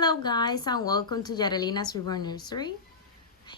Hello guys and welcome to Jadelina's Reborn Nursery.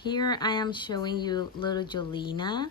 Here I am showing you little Jolina.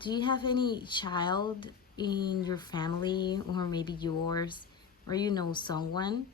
Do you have any child in your family or maybe yours, or you know someone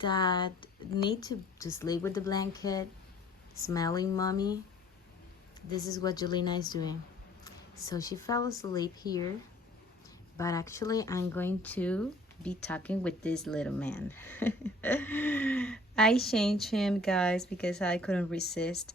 that need to sleep with the blanket, smelling mommy? This is what Jolina is doing. So she fell asleep here, but actually I'm going to be talking with this little man. I changed him, guys, because I couldn't resist.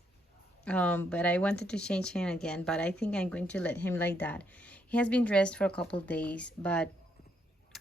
But I wanted to change him again, but I think I'm going to let him like that. He has been dressed for a couple days, but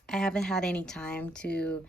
I haven't had any time to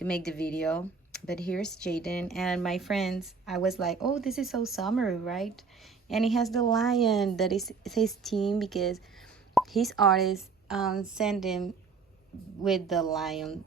make the video. But here's Jaden and my friends. I was like, oh, this is so summery, right? And he has the lion that is his team because his artist sent him with the lion.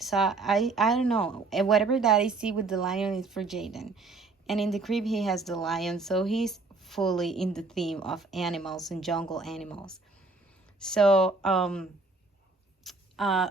So I don't know. And whatever that I see with the lion is for Jaden. And in the crib he has the lion, so he's fully in the theme of animals and jungle animals. So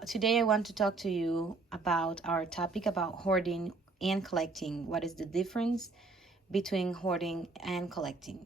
today I want to talk to you about our topic about hoarding and collecting. What is the difference between hoarding and collecting?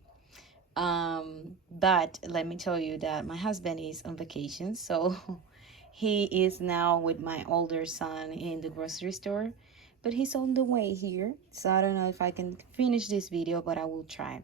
But let me tell you that my husband is on vacation, so he is now with my older son in the grocery store, but he's on the way here, so I don't know if I can finish this video, but I will try.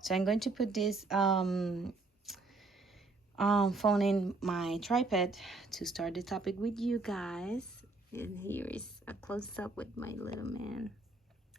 So I'm going to put this phone in my tripod to start the topic with you guys. And here is a close-up with my little man.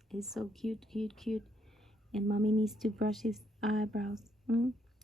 He's so cute, cute, cute. And mommy needs to brush his eyebrows.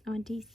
Aunties.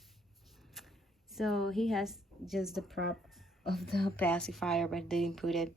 So he has just the prop of the pacifier, but they didn't put it.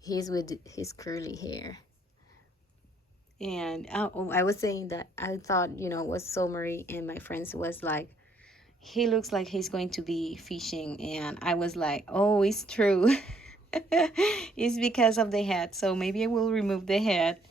He's with his curly hair. And I was saying that I thought, it was summery, and my friends was like, he looks like he's going to be fishing, and I was like, oh, it's true. It's because of the hat, so maybe I will remove the hat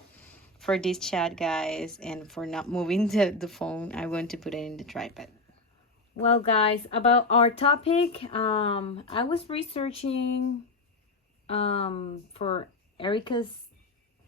for this chat, guys, and for not moving the phone. I want to put it in the tripod. Well, guys, about our topic, I was researching for Erica's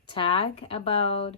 tag about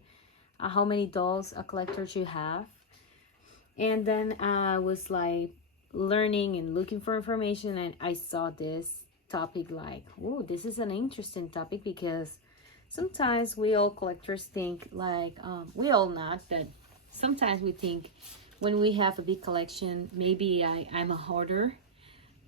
how many dolls a collector should have, and then I was like learning and looking for information, and I saw this topic like, oh, this is an interesting topic, because sometimes we all collectors think like, we all not, but sometimes we think when we have a big collection, maybe I'm a hoarder.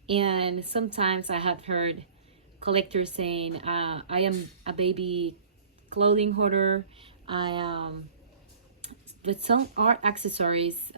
And sometimes I have heard collectors saying, I am a baby clothing hoarder. But some art accessories,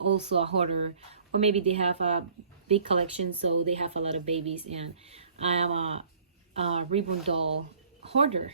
also a hoarder, or maybe they have a big collection, so they have a lot of babies, and I am a ribbon doll hoarder.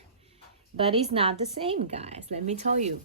But it's not the same, guys. Let me tell you,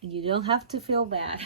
you don't have to feel bad.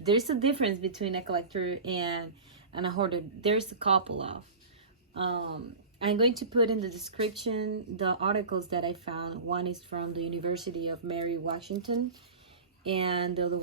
There's a difference between a collector and a hoarder. There's a couple of I'm going to put in the description the articles that I found. One is from the University of Mary Washington, and the other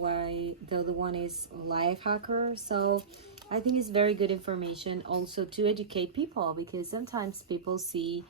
one is Life Hacker. So I think it's very good information also to educate people, because sometimes people see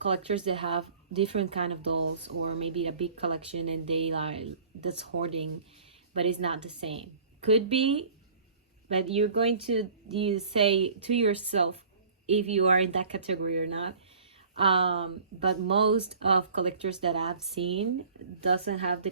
collectors that have different kind of dolls, or maybe a big collection, and they like, that's hoarding, but it's not the same. Could be, but you're going to you say to yourself if you are in that category or not. But most of collectors that I've seen doesn't have the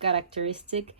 characteristic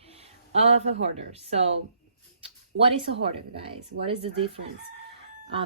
of a hoarder. So what is a hoarder, guys? What is the difference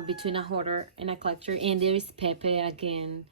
between a hoarder and a collector? And there is Pepe again,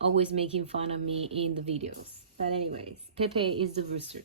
always making fun of me in the videos. But anyways, Pepe is the rooster.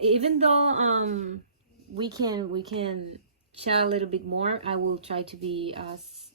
Even though we can chat a little bit more, I will try to be as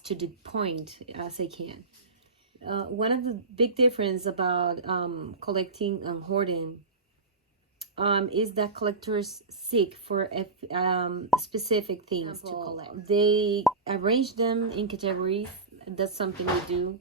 to the point as I can. One of the big difference about collecting and hoarding is that collectors seek for specific things to collect. They arrange them in categories. That's something we do.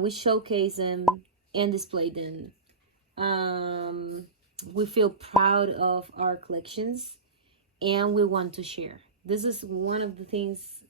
We showcase them and display them. We feel proud of our collections, and we want to share. This is one of the things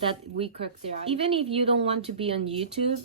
that we characterize. Even if you don't want to be on YouTube,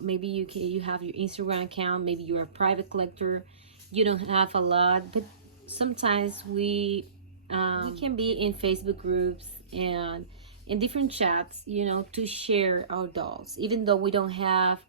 maybe you have your Instagram account, maybe you're a private collector, you don't have a lot, but sometimes we can be in Facebook groups and in different chats, to share our dolls, even though we don't have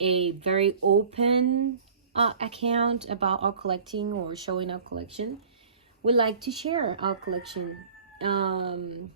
a very open account about our collecting or showing our collection. We like to share our collection. um,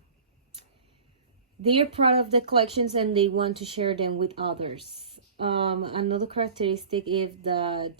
they are proud of the collections and they want to share them with others. Another characteristic is that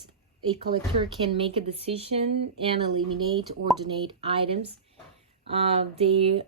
a collector can make a decision and eliminate or donate items they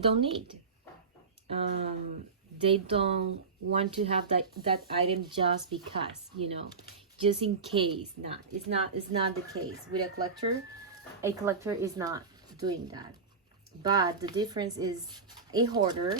don't need. Um, they don't want to have that item just because, just in case. Not it's not the case with a collector. A collector is not doing that. But the difference is a hoarder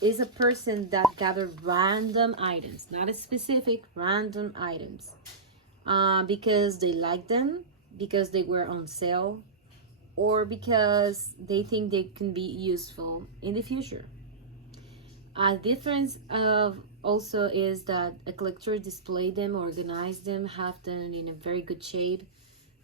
is a person that gather random items, not a specific random items, because they like them, because they were on sale, or because they think they can be useful in the future. A difference of also is that a collector display them, organize them, have them in a very good shape,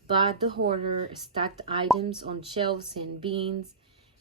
but the hoarder stacked items on shelves and bins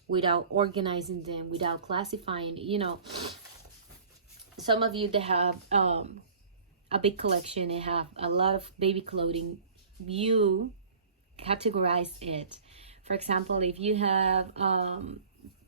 without organizing them, without classifying. Some of you that have a big collection and have a lot of baby clothing, you categorize it. For example, if you have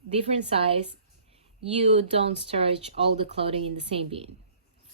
different size, you don't storage all the clothing in the same bin.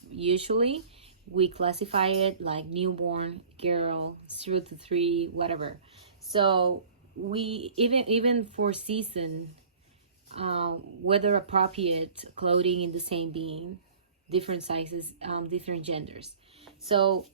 Usually we classify it like newborn, girl, 0 to 3, whatever. So we even for season, weather appropriate clothing in the same bin, different sizes, different genders. So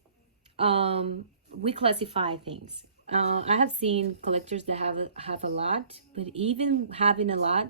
we classify things. I have seen collectors that have a lot, but even having a lot,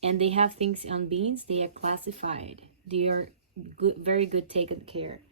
and they have things on beans, they are classified. They are good, very good taken care.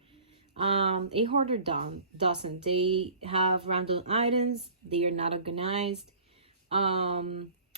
A hoarder doesn't. They have random items. They are not organized.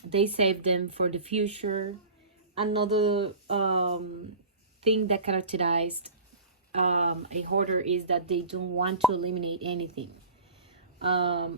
They save them for the future. Another thing that characterized a hoarder is that they don't want to eliminate anything.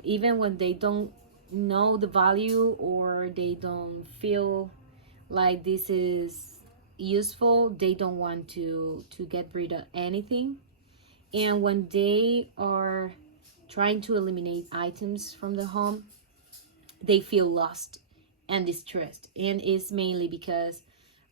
Even when they don't know the value or they don't feel like this is useful, they don't want to get rid of anything. And when they are trying to eliminate items from the home, they feel lost and distressed, and it's mainly because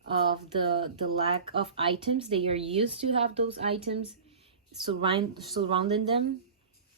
of the lack of items. They are used to have those items surrounding them,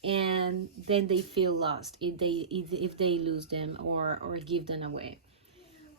and then they feel lost if they lose them or give them away.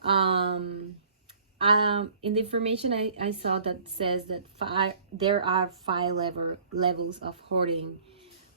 um in the information I saw that says that there are five levels of hoarding.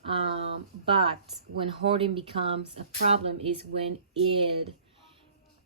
But when hoarding becomes a problem is when it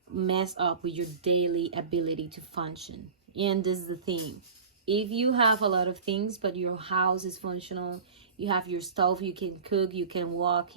mess up with your daily ability to function. And this is the thing. If you have a lot of things but your house is functional, you have your stove, you can cook, you can walk,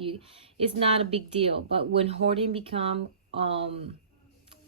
it's not a big deal. But when hoarding become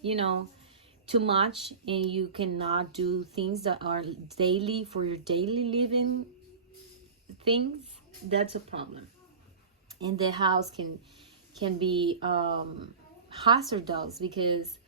you know too much and you cannot do things that are daily for your daily living things, that's a problem. And the house can be hazardous because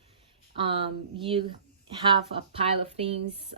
you have a pile of things.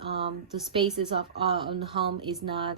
The spaces of on the home is not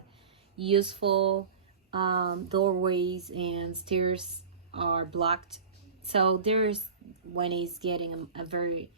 useful. Doorways and stairs are blocked. So there's when it's getting a very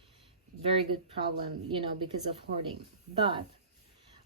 very good problem, because of hoarding. But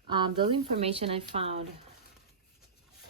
the information I found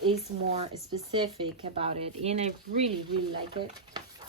is more specific about it, and I really really like it.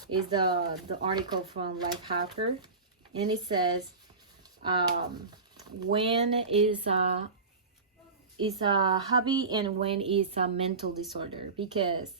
Is the article from Life Hacker, and it says when is a hobby and when is a mental disorder, because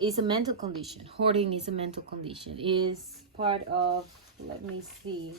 it's a mental condition. Hoarding is a mental condition. Is part of, let me see,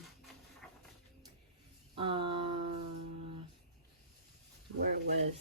where was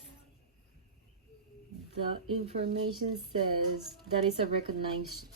the information says that it's a recognized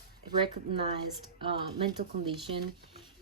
mental condition,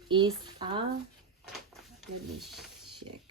is a, let me check,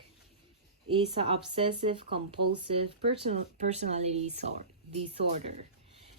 is a obsessive compulsive personality disorder.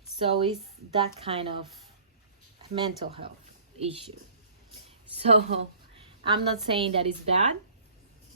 So it's that kind of mental health issue. So I'm not saying that it's bad,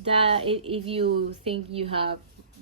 that if you think you have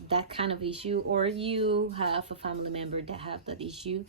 that kind of issue, or you have a family member that have that issue,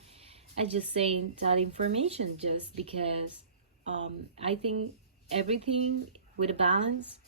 I just saying that information, just because I think everything with a balance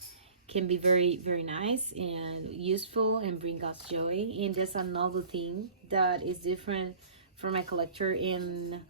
can be very very nice and useful and bring us joy. And there's another thing that is different from a collector and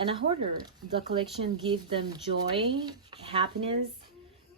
a hoarder. The collection gives them joy, happiness,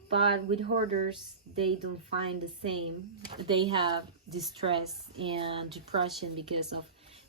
but with hoarders they don't find the same. They have distress and depression because of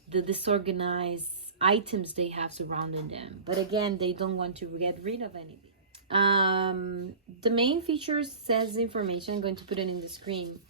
the disorganized items they have surrounding them, but again they don't want to get rid of anything. The main features, says information, I'm going to put it in the screen.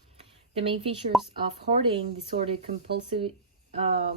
The main features of hoarding disorder compulsive are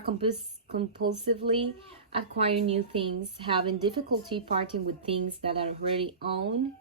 compulsively acquiring new things, having difficulty parting with things that are already owned,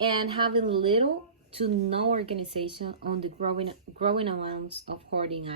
and having little to no organization on the growing amounts of hoarded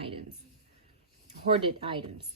items.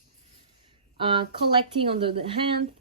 Collecting, on the other hand,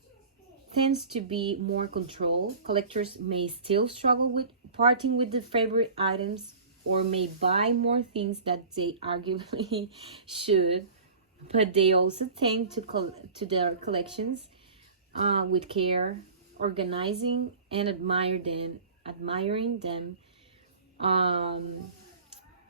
tends to be more controlled. Collectors may still struggle with parting with the favorite items, or may buy more things that they arguably should, but they also tend to their collections with care, organizing and admiring them. Um,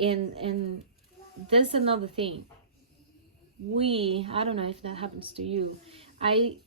and there's another thing. I don't know if that happens to you. I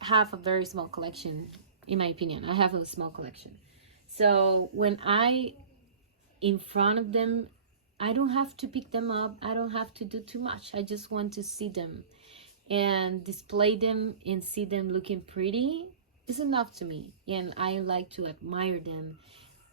have a very small collection, in my opinion. I have a small collection. So when I in front of them, I don't have to pick them up. I don't have to do too much. I just want to see them and display them and see them looking pretty is enough to me. And I like to admire them,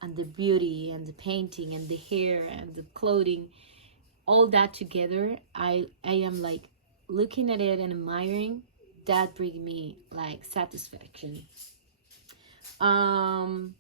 and the beauty and the painting and the hair and the clothing, all that together. I am like looking at it and admiring. That bring me like satisfaction. Um,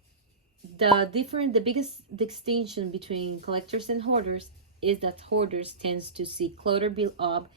the biggest distinction between collectors and hoarders is that hoarders tends to see clutter build up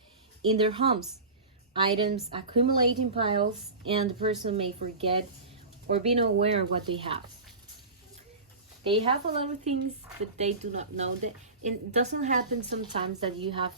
in their homes. Items accumulate in piles, and the person may forget or be unaware of what they have. They have a lot of things, but they do not know that. It doesn't happen sometimes that you have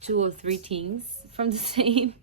two or three things from the same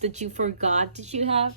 that you forgot that you have.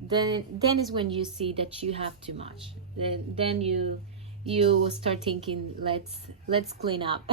Then is when you see that you have too much. Then you will start thinking, let's clean up.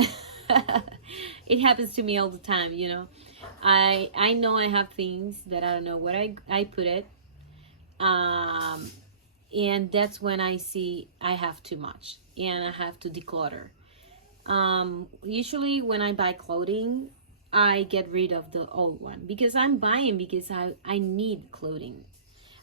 It happens to me all the time, you know. I know I have things that I don't know where I put it. Um, and that's when I see I have too much and I have to declutter. Usually when I buy clothing, I get rid of the old one because I'm buying because I need clothing.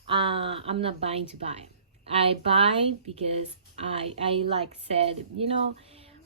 I'm not buying to buy. I buy because I like said,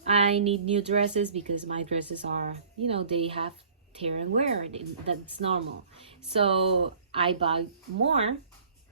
I need new dresses because my dresses are, they have tear and wear. That's normal. So I buy more,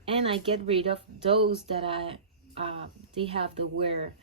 and I get rid of those that they have the wear.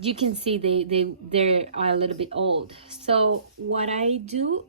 You can see they are a little bit old. So what I do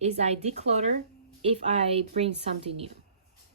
is I declutter if I bring something new.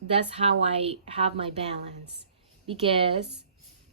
That's how I have my balance, because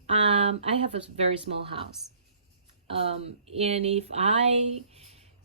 I have a very small house, and if I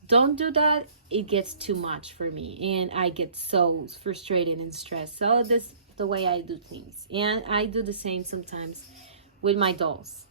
don't do that, it gets too much for me, and I get so frustrated and stressed. So that's the way I do things, and I do the same sometimes with my dolls.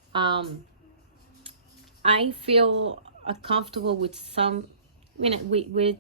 I feel comfortable with with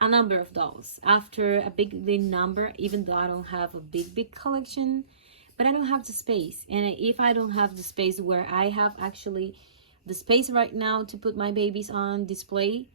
a number of dolls. After a big number, even though I don't have a big collection, but I don't have the space. And if I don't have the space where I have actually the space right now to put my babies on display,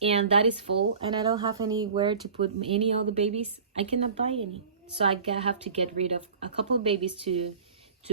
and that is full, and I don't have anywhere to put any other babies, I cannot buy any. So have to get rid of a couple of babies to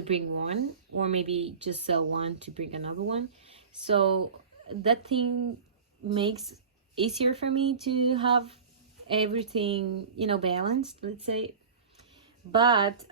bring one, or maybe just sell one to bring another one. So that thing makes easier for me to have everything, balanced, let's say. But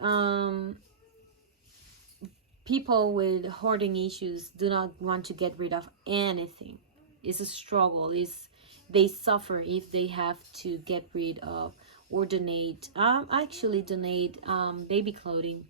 people with hoarding issues do not want to get rid of anything. It's a struggle. It's they suffer if they have to get rid of or donate. I actually donate baby clothing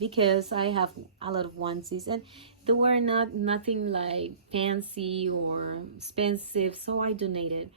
because I have a lot of onesies and they were nothing like fancy or expensive, so I donated.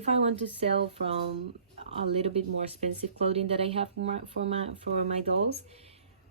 If I want to sell from a little bit more expensive clothing that I have for my dolls,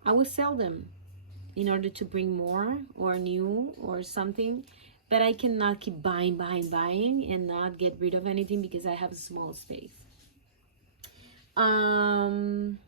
I will sell them in order to bring more or new or something. But I cannot keep buying and not get rid of anything because I have a small space. Um,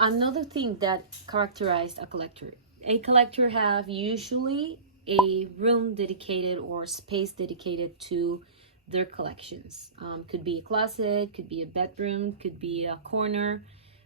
Another thing that characterized a collector have usually a room dedicated or space dedicated to their collections. Could be a closet, could be a bedroom, could be a corner,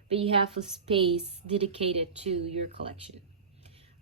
but you have a space dedicated to your collection.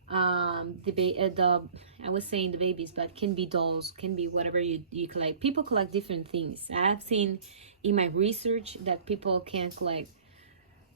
The I was saying the babies, but can be dolls, can be whatever you collect. People collect different things. I've seen in my research that people can collect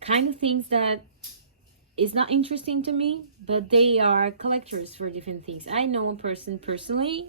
kind of things that is not interesting to me, but they are collectors for different things. I know a person personally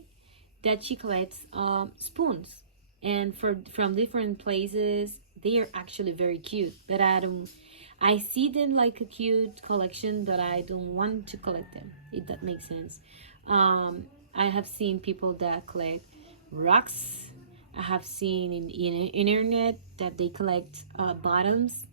that she collects spoons, and from different places. They are actually very cute, but I don't. I see them like a cute collection, but I don't want to collect them. If that makes sense. I have seen people that collect rocks. I have seen in internet that they collect bottoms,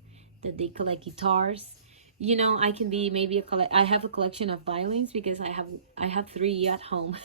that they collect guitars. I can be maybe I have a collection of violins because I have three at home.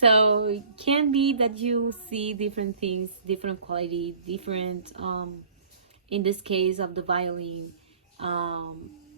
So it can be that you see different things, different quality, different in this case of the violin,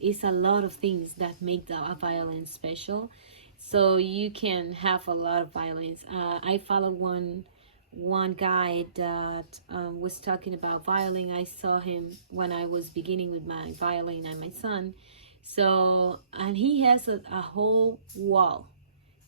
it's a lot of things that make a violin special. So you can have a lot of violins. I follow one guy that was talking about violin. I saw him when I was beginning with my violin and my son. So, and he has a whole wall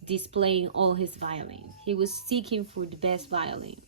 displaying all his violin. He was seeking for the best violin.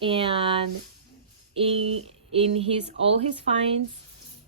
And in his all his finds,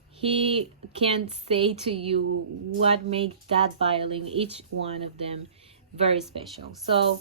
he can say to you what makes that violin, each one of them, very special. So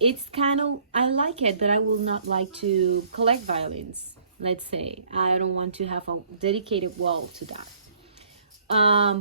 it's kind of, I like it, but I will not like to collect violins. Let's say I don't want to have a dedicated wall to that.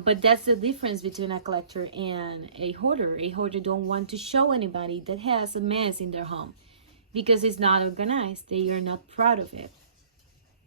But that's the difference between a collector and a hoarder. A hoarder don't want to show anybody that has a mess in their home because it's not organized. They are not proud of it.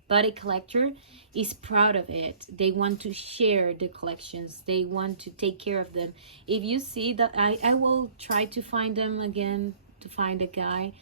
But a collector is proud of it. They want to share the collections. They want to take care of them. If you see that, I will try to find them again, to find a guy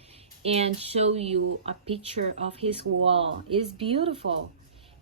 and show you a picture of his wall. It's beautiful.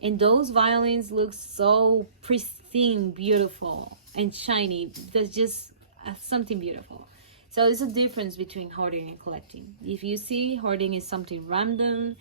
And those violins look so pristine, beautiful, and shiny. There's just something beautiful. So it's a difference between hoarding and collecting. If you see hoarding is something random,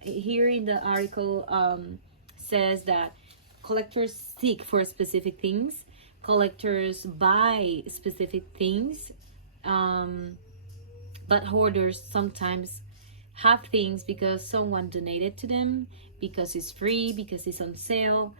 here in the article says that collectors seek for specific things, collectors buy specific things, but hoarders sometimes have things because someone donated to them, because it's free, because it's on sale.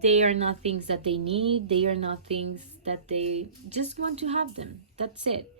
They are not things that they need. They are not things that they just want to have them. That's it.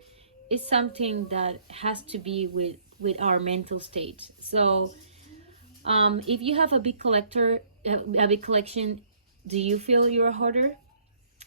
It's something that has to be with our mental state. So if you have a big a big collection, do you feel you're a hoarder?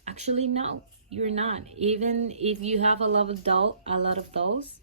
Actually, no, you're not. Even if you have a lot of those,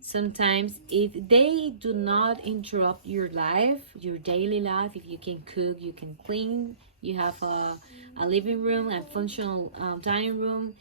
sometimes if they do not interrupt your life, your daily life, if you can cook, you can clean, you have a living room and functional dining room,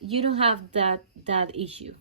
you don't have that issue.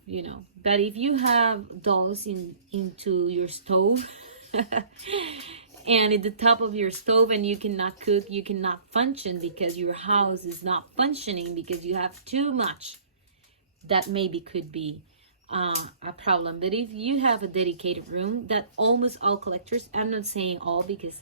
But if you have those into your stove and at the top of your stove, and you cannot cook, you cannot function because your house is not functioning because you have too much, that maybe could be a problem. But if you have a dedicated room, that almost all collectors, I'm not saying all because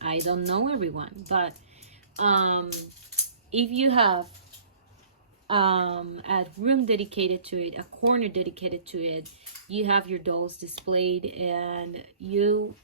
I don't know everyone, but if you have a room dedicated to it, a corner dedicated to it, you have your dolls displayed, and you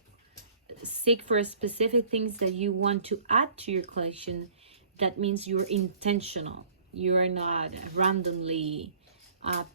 seek for specific things that you want to add to your collection, that means you're intentional. You are not randomly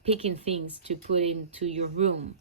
picking things to put into your room.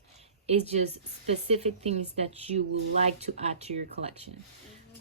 It's just specific things that you would like to add to your collection.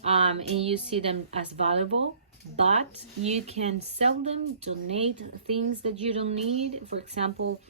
And you see them as valuable, but you can sell them, donate things that you don't need. For example,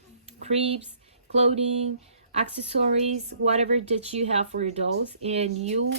cribs, clothing, accessories, whatever that you have for your dolls, and you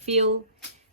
feel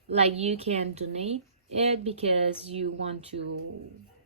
like you can donate it because you want to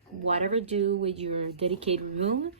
whatever do with your dedicated room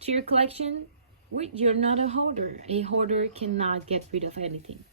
to your collection. You're not a hoarder. A hoarder cannot get rid of anything,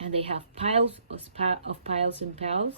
and they have piles of piles and piles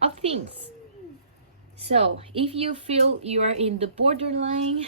of things. So if you feel you are in the borderline,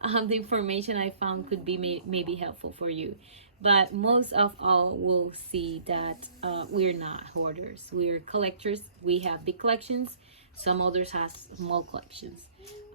the information I found could be maybe helpful for you. But most of all will see that we're not hoarders. We're collectors. We have big collections. Some others have small collections.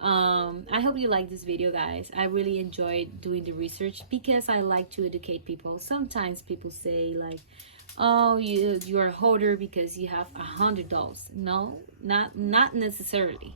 I hope you like this video, guys. I really enjoyed doing the research because I like to educate people. Sometimes people say like, oh, you are a hoarder because you have $100. No, not necessarily,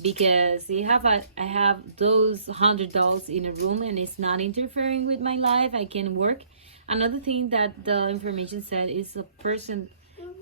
because I have those $100 in a room and it's not interfering with my life. I can work. Another thing that the information said is a person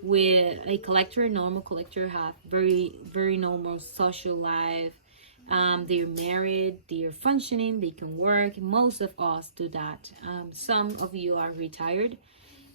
with a collector, normal collector, have very normal social life. They're married, they're functioning, they can work. Most of us do that. Some of you are retired,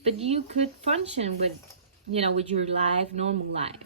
but you could function with, with your life, normal life.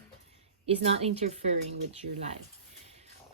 It's not interfering with your life.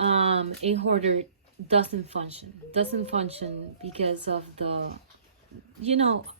A hoarder doesn't function because of the,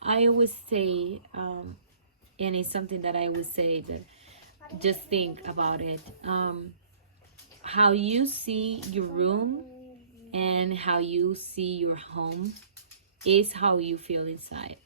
I always say, and it's something that I always say, that just think about it. How you see your room and how you see your home is how you feel inside.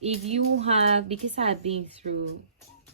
If you have, because I've been through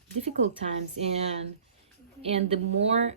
difficult times, and the more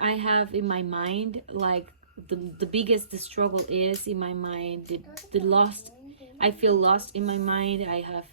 I have in my mind, like the biggest the struggle is in my mind, the lost, I feel lost in my mind. I have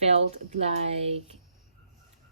felt like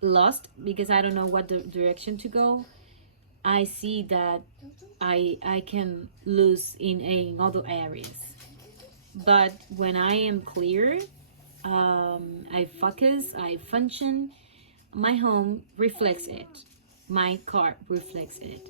lost because I don't know what the direction to go. I see that I can lose in other areas, but when I am clear, I focus, I function. My home reflects it. My car reflects it.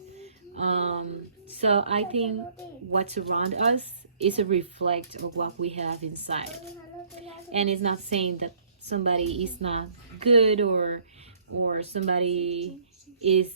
So I think what's around us is a reflect of what we have inside, and it's not saying that somebody is not good, or somebody is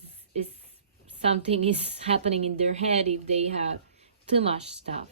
something is happening in their head if they have too much stuff,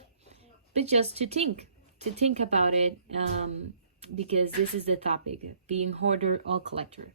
but just to think about it, because this is the topic, being hoarder or collector.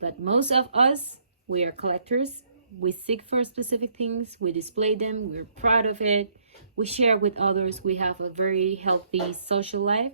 But most of us, we are collectors. We seek for specific things, we display them, we're proud of it, we share with others, we have a very healthy social life,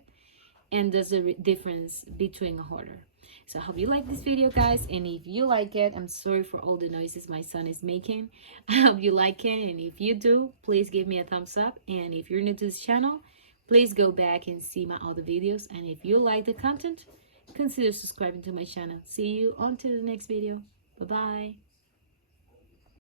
and there's a difference between a hoarder. So I hope you like this video, guys, and if you like it, I'm sorry for all the noises my son is making. I hope you like it, and if you do, please give me a thumbs up, and if you're new to this channel, please go back and see my other videos, and if you like the content, consider subscribing to my channel. See you on to the next video. Bye bye.